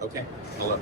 Okay, hello.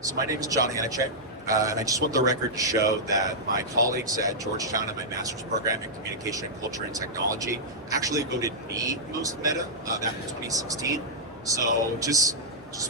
So my name is John Hanacek, and I just want the record to show that my colleagues at Georgetown in my master's program in communication and culture and technology actually voted me most meta back in 2016. So just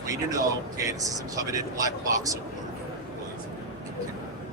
want you to know, okay, this is a coveted black box award.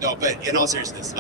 No, but in all seriousness,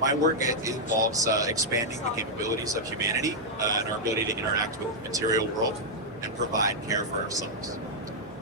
my work involves expanding the capabilities of humanity and our ability to interact with the material world and provide care for ourselves.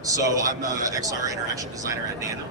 So I'm an XR interaction designer at Nano,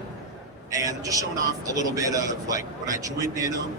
and I'm just showing off a little bit of like when I joined Nano.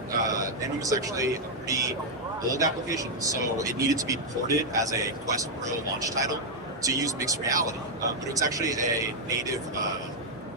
Nano was actually a pretty old application, so it needed to be ported as a Quest Pro launch title to use mixed reality. But it was actually a native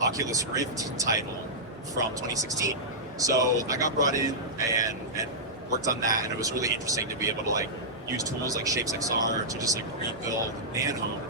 Oculus Rift title from 2016. So I got brought in and worked on that, and it was really interesting to be able to like use tools like Shapes XR to just like rebuild Nano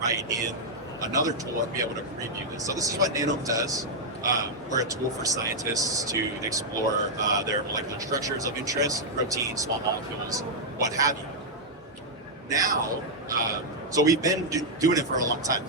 right in another tool and be able to preview this. So this is what Nano does. We're a tool for scientists to explore their molecular structures of interest, proteins, small molecules, what have you. Now, so we've been doing it for a long time.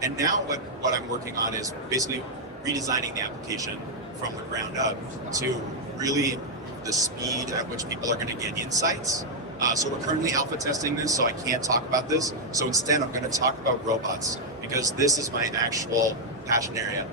And now what I'm working on is basically redesigning the application from the ground up to really improve the speed at which people are going to get insights. So we're currently alpha testing this, so I can't talk about this. So instead, I'm going to talk about robots because this is my actual passion area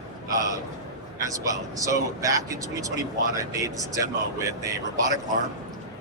as well. So back in 2021, I made this demo with a robotic arm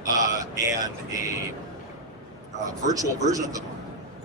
and a virtual version of the arm,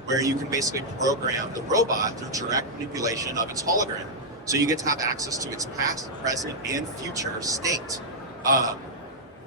where you can basically program the robot through direct manipulation of its hologram. So you get to have access to its past, present, and future state.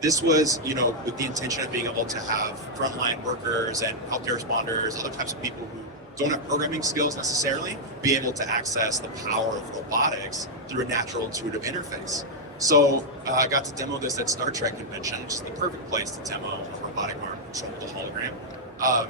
This was, with the intention of being able to have frontline workers and healthcare responders, other types of people who don't have programming skills necessarily, be able to access the power of robotics through a natural intuitive interface. So I got to demo this at Star Trek convention, which is the perfect place to demo a robotic arm controlled hologram.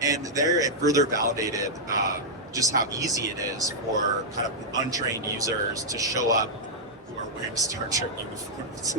And there it further validated just how easy it is for kind of untrained users to show up who are wearing Star Trek uniforms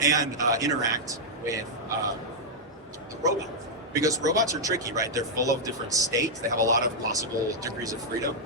and interact with the robot. Because robots are tricky, right? They're full of different states. They have a lot of possible degrees of freedom.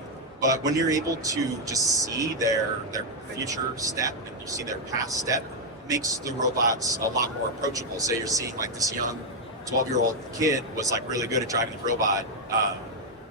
But when you're able to just see their future step and you see their past step, makes the robots a lot more approachable. So you're seeing like this young 12-year-old kid was like really good at driving the robot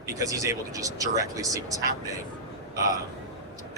because he's able to just directly see what's happening.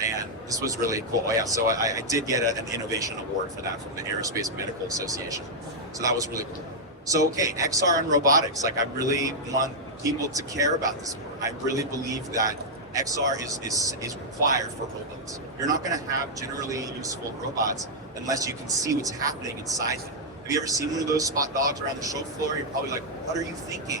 And this was really cool. Yeah, so I did get an innovation award for that from the Aerospace Medical Association. So that was really cool. So, okay, XR and robotics. Like, I really want people to care about this more. I really believe that XR is required for robots. You're not going to have generally useful robots unless you can see what's happening inside them. Have you ever seen one of those spot dogs around the show floor? You're probably like, what are you thinking?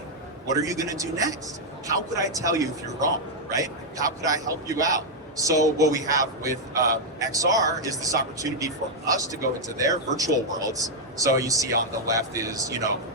What are you going to do next? How could I tell you if you're wrong, right? How could I help you out? So what we have with XR is this opportunity for us to go into their virtual worlds. So you see on the left is,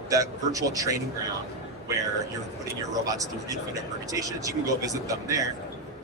that virtual training ground where you're putting your robots through infinite permutations. You can go visit them there.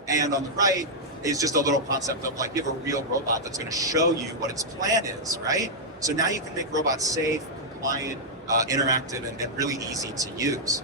And on the right is just a little concept of like, you have a real robot that's going to show you what its plan is, right? So now you can make robots safe, compliant, interactive, and really easy to use.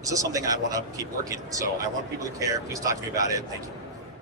This is something I want to keep working on. So I want people to care. Please talk to me about it. Thank you.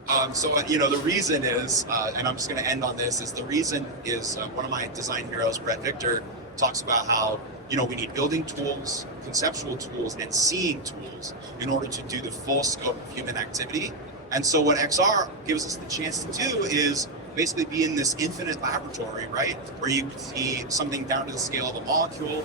The reason is, and I'm just going to end on this, is the reason is one of my design heroes, Brett Victor, talks about how, we need building tools, conceptual tools, and seeing tools in order to do the full scope of human activity. And so what XR gives us the chance to do is basically be in this infinite laboratory, right? Where you can see something down to the scale of a molecule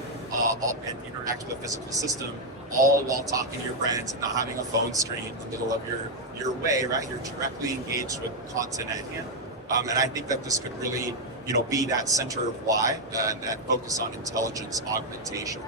and interact with a physical system, all while talking to your friends and not having a phone screen in the middle of your way, right? You're directly engaged with content at hand. And I think that this could really, be that center of why, and that focus on intelligence augmentation.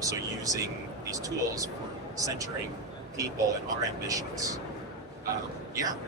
So using these tools for centering people and our ambitions.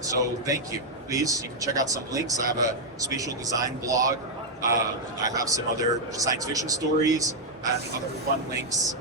So thank you. Please, you can check out some links. I have a spatial design blog. I have some other science fiction stories and other fun links.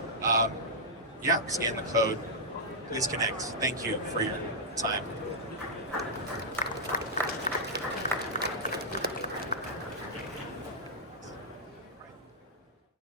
Scan the code. Please connect. Thank you for your time.